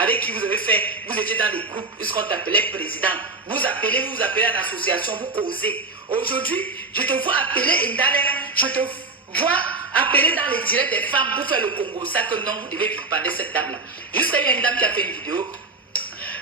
avec qui vous avez fait, vous étiez dans les groupes, ce qu'on appelait président. Vous appelez en association, vous causez. Aujourd'hui, je te vois appeler Indale, je te vois appeler dans les directs des femmes pour faire le Congo. Ça que non, vous devez vilipender cette dame-là. Jusqu'à il y a une dame qui a fait une vidéo.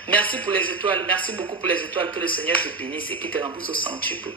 Merci pour les étoiles, merci beaucoup pour les étoiles, que le Seigneur te bénisse et qui te rembourse au centuple.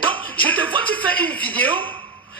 Donc, je te vois, tu fais une vidéo,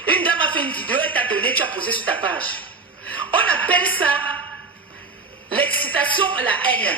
une dame a fait une vidéo et t'a donné, tu as posé sur ta page. On appelle ça l'excitation à la haine.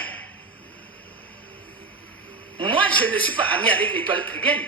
Moi, je ne suis pas amie avec l'étoile Caribbean.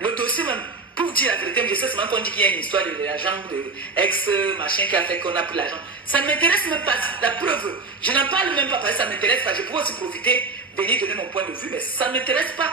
Le dossier même, pour vous dire la vérité, je sais seulement qu'on dit qu'il y a une histoire de l'agent, de ex-machin qui a fait qu'on a pris l'argent. Ça ne m'intéresse même pas, la preuve. Je n'en parle même pas parce que ça ne m'intéresse pas. Je pourrais aussi profiter, venir donner mon point de vue, mais ça ne m'intéresse pas.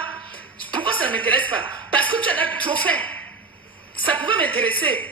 Pourquoi ça ne m'intéresse pas? Parce que tu en as trop fait. Ça pouvait m'intéresser.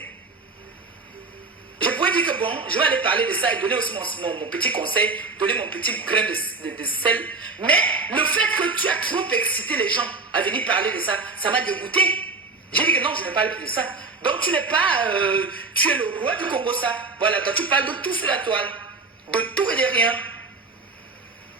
Je pourrais dire que bon, je vais aller parler de ça et donner aussi mon petit conseil, donner mon petit grain de sel. Mais le fait que tu as trop excité les gens à venir parler de ça, ça m'a dégoûté. J'ai dit que non, je ne parle plus de ça. Donc tu n'es pas... tu es le roi du Congo, ça. Voilà, toi tu parles de tout sur la toile. De tout et de rien.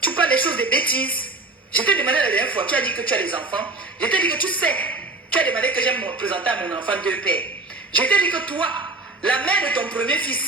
Tu parles des choses, des bêtises. Je t'ai demandé la dernière fois, tu as dit que tu as des enfants. Je t'ai dit que tu sais. Tu as demandé que j'aime me présenter à mon enfant deux pères. Je t'ai dit que toi, la mère de ton premier fils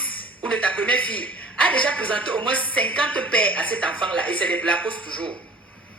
ou de ta première fille a déjà présenté au moins 50 pères à cet enfant-là. Et c'est des blacos toujours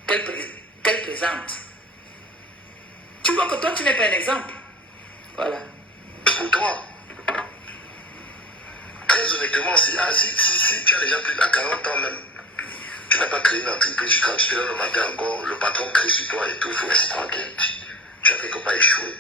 qu'elle présente. Tu vois que toi, tu n'es pas un exemple. Voilà. Pour toi, très honnêtement, si tu as déjà plus de 40 ans même, tu n'as pas créé une entreprise, quand tu te lèves le matin encore, le patron crie sur toi et tout, il faut rester tranquille. Tu as quelque part échoué.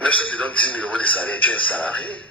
Même si tu te donne 10 000 euros de salaire, tu es un salarié.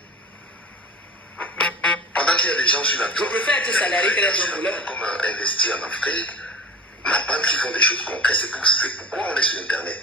Pendant qu'il y a des gens sur la tour, je préfère être salarié que d'être boulot. Comme investir en Afrique, ma part qui font des choses concrètes, c'est pourquoi on est sur Internet.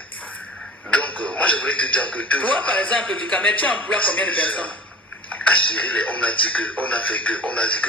Donc, moi, je voulais te dire que... Toi, par exemple, du Cameroun, tu emploies combien de personnes? À Cyril, on a dit que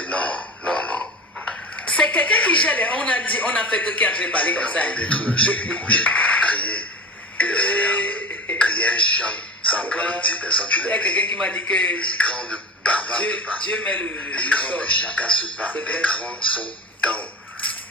non. C'est quelqu'un qui gère les on a fait que quand j'ai parlé comme ça. Créer un champ, ça emploie 10 personnes. Il y a quelqu'un qui m'a dit que... Les grands de bavard Dieu met le grands de chacun se bat. Les grands sont dans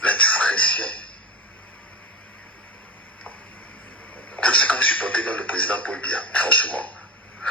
la discrétion. Vous savez que vous supportez même le président Paul Biya, franchement.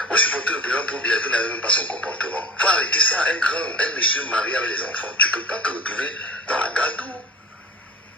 Vous supportez le président Paul Biya, vous n'avez même pas son comportement. Il faut arrêter ça, un monsieur marié avec les enfants. Tu ne peux pas te retrouver dans la gâteau.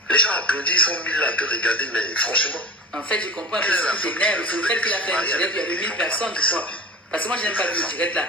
Les gens applaudissent, ils sont mis là à te regarder, mais franchement. En fait, je comprends un peu ce qui t'énerve. C'est le fait qu'il a fait un direct, il y avait 1000 personnes, tu vois. Parce que moi, je n'aime pas le direct là.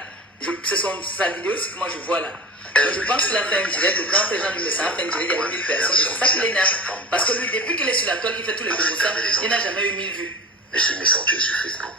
C'est sa vidéo, c'est que moi je vois là. Donc, je pense qu'il a fait un direct, le grand président du Message a fait un direct, il y avait 1000 personnes. C'est ça qui l'énerve. Parce que lui, depuis qu'il est sur la toile, il fait tous les commotions, il n'a jamais eu 1000 vues. Monsieur Messan, tu es sur Facebook.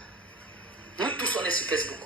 Nous tous, on est sur Facebook.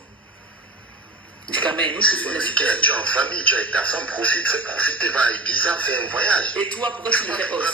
Du Cameroun, nous tous, on est sur Facebook. Tu es en famille, tu es avec ta femme, fais profiter, va à Ibiza, fais un voyage. Et toi, pourquoi tu ne le fais pas aussi?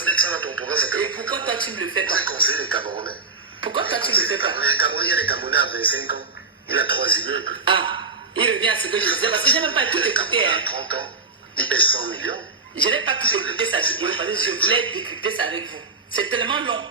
Et pourquoi toi, tu ne le fais pas? Je conseille les Camerounais. Pourquoi toi, tu ne le fais pas? Les Camerounais à 25 ans, il a 3 immeubles. Ah, il revient à ce que je disais, parce que je n'ai même pas tout écouté. À 30 ans, il paie 100 millions. Je n'ai pas tout écouté sa vidéo, parce que je voulais décrypter ça avec vous. C'est tellement long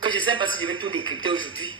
que je ne sais pas si je vais tout décrypter aujourd'hui.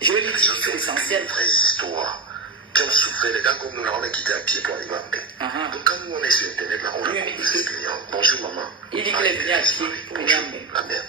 Je vais lui dire que c'est l'essentiel. Une vraie histoire. Qui ont souffert, les gars comme nous, là, on a quitté à pied pour arriver en paix. Donc quand nous, on est sur Internet, là, on a des clients. Bonjour, maman. Il dit qu'il est venu à pied pour venir en paix. La mère.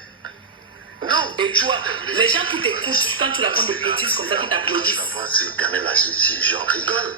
Non. Et toi, les gens qui t'écoutent, quand tu racontes des bêtises comme ça, qui t'applaudissent. C'est Internet, là, j'en rigole.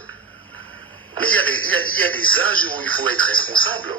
Mais il y a des âges où il faut être responsable.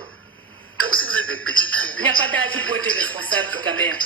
Quand si vous êtes des petites filles... Il n'y a pas d'âge pour être responsable du Cameroun.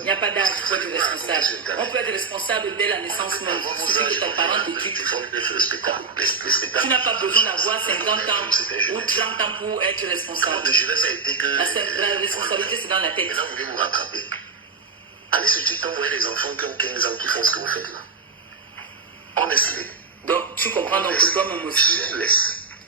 Il n'y a pas d'âge pour être responsable. On peut être responsable dès la naissance même. Il suffit que tes parents t'éduquent. Tu n'as pas besoin d'avoir 50 ans ou 30 ans pour être responsable. La responsabilité, c'est dans la tête. Maintenant, vous voulez vous rattraper. Allez sur TikTok, vous voyez les enfants qui ont 15 ans qui font ce que vous faites là. Honestly. Donc, tu comprends donc que toi-même aussi.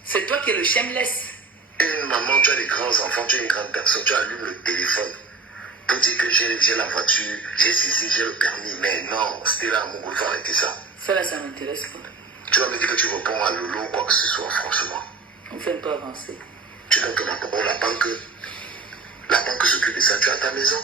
C'est toi qui es le shameless. Une maman, tu as des grands enfants, tu es une grande personne, tu allumes le téléphone pour dire que j'ai la voiture, j'ai ceci, j'ai le permis. Mais non, c'était là à mon boulevard, arrêter ça. Ça là, ça m'intéresse pas. Tu vas me dire que tu réponds à Lolo ou quoi que ce soit, franchement. On fait un peu avancer. Tu donnes ton rapport, la banque s'occupe de ça, tu as ta maison.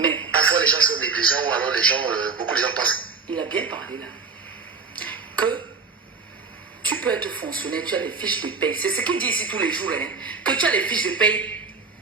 Mais parfois les gens sont négligents ou alors beaucoup de gens passent. Il a bien parlé là. Que tu peux être fonctionnaire, tu as les fiches de paye. C'est ce qu'il dit ici tous les jours, hein, que tu as les fiches de paye,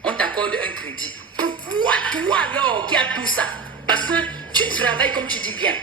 on t'a t'accorde un crédit. Pourquoi toi alors qui as tout ça? Parce que tu travailles comme tu dis bien.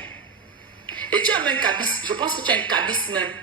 Et tu as même un cabis, je pense que tu as un cabis même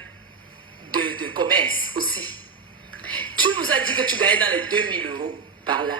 de commerce aussi. Tu nous as dit que tu gagnais dans les 2000 € par là.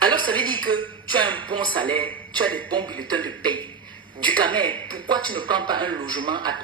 Alors ça veut dire que tu as un bon salaire, tu as des bons bulletins de paie. Du Camer, pourquoi tu ne prends pas un logement à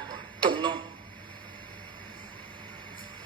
ton nom?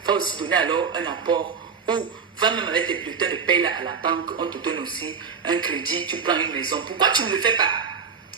Va aussi donner alors un apport ou va même avec tes bulletins de paie là à la banque, on te donne aussi un crédit, tu prends une maison. Pourquoi tu ne le fais pas?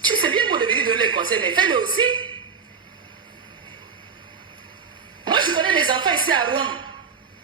Tu sais bien qu'on devait donner les conseils, mais fais-le aussi. Moi je connais des enfants ici à Rouen.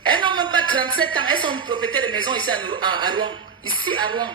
Elles n'ont même pas 37 ans, elles sont propriétaires de maisons ici à Rouen. Ici à Rouen.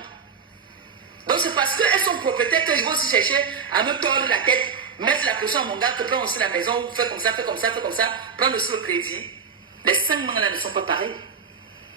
Donc c'est parce qu'elles sont propriétaires que je vais aussi chercher à me tordre la tête, mettre la pression à mon gars, que prends aussi la maison, fais comme ça, fais comme ça, fais comme ça, prendre aussi le crédit. Les 5 mains là ne sont pas pareils.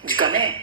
Du Camer.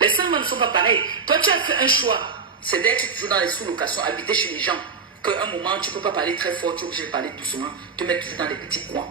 Les 5 mains ne sont pas pareils. Toi tu as fait un choix, c'est d'être toujours dans les sous-locations, habiter chez les gens. Qu'à un moment tu ne peux pas parler très fort, tu es obligé de parler doucement, te mettre toujours dans des petits coins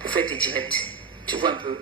pour faire tes directs. Tu vois un peu.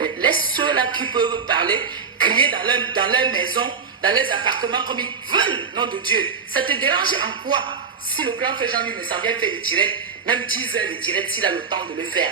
Mais laisse ceux-là qui peuvent parler, crier dans leur maison, dans les appartements comme ils veulent, nom de Dieu. Ça te dérange en quoi? Si le grand frère Jean-Louis me s'en vient faire des directs, même 10 heures de direct, s'il a le temps de le faire.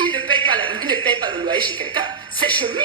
Il ne paye pas il ne paye pas le loyer chez quelqu'un, c'est chez lui.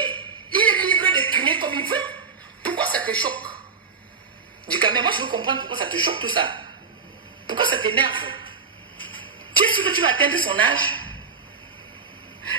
Il est libre de crier comme il veut. Pourquoi ça te choque? Du coup, mais moi je veux comprendre pourquoi ça te choque tout ça. Pourquoi ça t'énerve? Tu es sûr que tu vas atteindre son âge?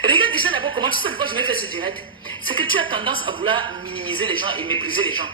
Regarde déjà d'abord comment tu sais pourquoi je vais faire ce direct. C'est que tu as tendance à vouloir minimiser les gens et mépriser les gens.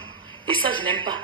Et ça, je n'aime pas.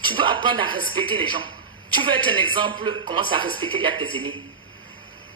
Tu dois apprendre à respecter les gens. Tu veux être un exemple, commence à respecter tes aînés.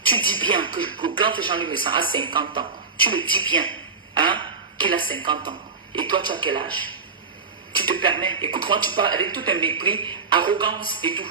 Tu dis bien que le grand frère Jean-Louis Messan a 50 ans. Tu le dis bien, hein, qu'il a 50 ans. Et toi, tu as quel âge? Tu te permets, écoute, quand tu parles avec tout un mépris, arrogance et tout.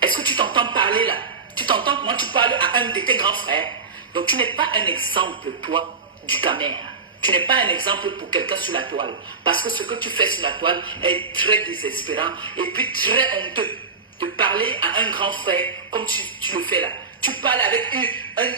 Est-ce que tu t'entends parler là? Tu t'entends comment tu parles à un de tes grands frères? Donc tu n'es pas un exemple, toi, du Camer. Tu n'es pas un exemple pour quelqu'un sur la toile. Parce que ce que tu fais sur la toile est très désespérant et puis très honteux. De parler à un grand frère comme tu le fais là. Tu parles avec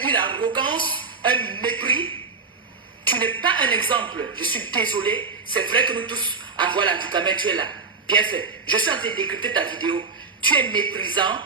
une arrogance, un mépris. Tu n'es pas un exemple. Je suis désolé. C'est vrai que nous tous, ah voilà, du Camer, tu es là. Bien fait. Je suis en train d'écouter ta vidéo. Tu es méprisant.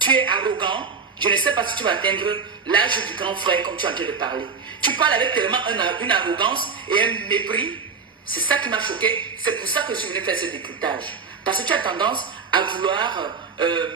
Tu es arrogant. Je ne sais pas si tu vas atteindre l'âge du grand frère comme tu es en train de parler. Tu parles avec tellement une arrogance et un mépris. C'est ça qui m'a choqué. C'est pour ça que je suis venu faire ce décryptage. Parce que tu as tendance à vouloir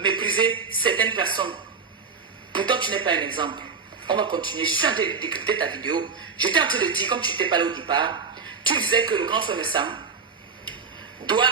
mépriser certaines personnes. Pourtant, tu n'es pas un exemple. On va continuer. Je suis en train de décrypter ta vidéo. J'étais en train de dire, comme tu t'es parlé au départ, tu disais que le grand frère Messan doit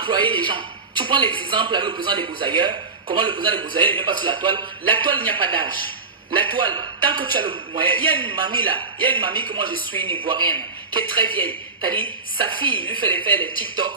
employer les gens. Tu prends l'exemple avec le président des Beaux-Ailleurs. Comment le président de Beaux-Ailleurs ne vient pas sur la toile? La toile, il n'y a pas d'âge. La toile, tant que tu as le moyen. Il y a une mamie là, il y a une mamie que moi je suis, une ivoirienne, qui est très vieille. C'est-à-dire, sa fille lui fait les TikTok,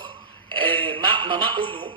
Maman Ono,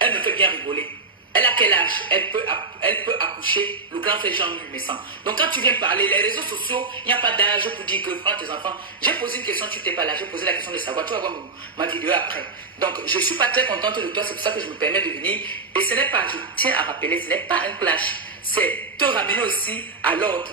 elle me fait bien rigoler. Elle a quel âge? Elle peut accoucher le grand frère Jean-Louis Messan. Donc quand tu viens parler, les réseaux sociaux, il n'y a pas d'âge pour dire que prends tes enfants. J'ai posé une question, tu n'étais pas là. J'ai posé la question de savoir. Tu vas voir ma vidéo après. Donc je ne suis pas très contente de toi, c'est pour ça que je me permets de venir. Et ce n'est pas, je tiens à rappeler, ce n'est pas un clash. C'est te ramener aussi à l'ordre.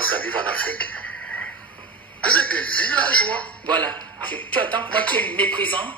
Ça vit en Afrique. Vous êtes des villageois. Voilà. Tu attends, moi tu es méprisant.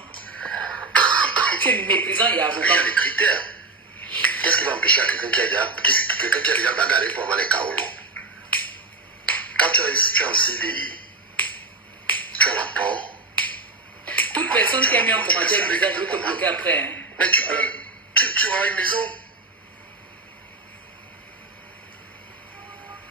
Tu es méprisant et arrogant. Il y a des critères. Qu'est-ce qui va empêcher à quelqu'un qui a déjà bagarré pour avoir les KO? Quand tu es en CDI, tu as l'apport. Toute personne qui a mis en commentaire bizarre, je vais te bloquer après. Hein. Mais tu auras une maison.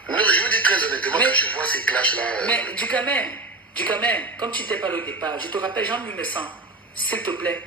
Non, je vous dis très honnêtement, quand je vois ces clashs-là... Mais du Camer, comme tu t'es parlé au départ, je te rappelle Jean-Louis Messan, s'il te plaît.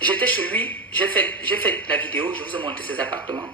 J'étais chez lui, j'ai fait la vidéo, je vous ai montré ses appartements.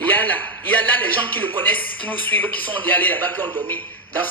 Il y a là les gens qui le connaissent, qui nous suivent, qui sont allés là-bas, qui ont dormi dans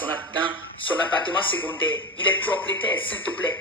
son appartement secondaire. Il est propriétaire, s'il te plaît.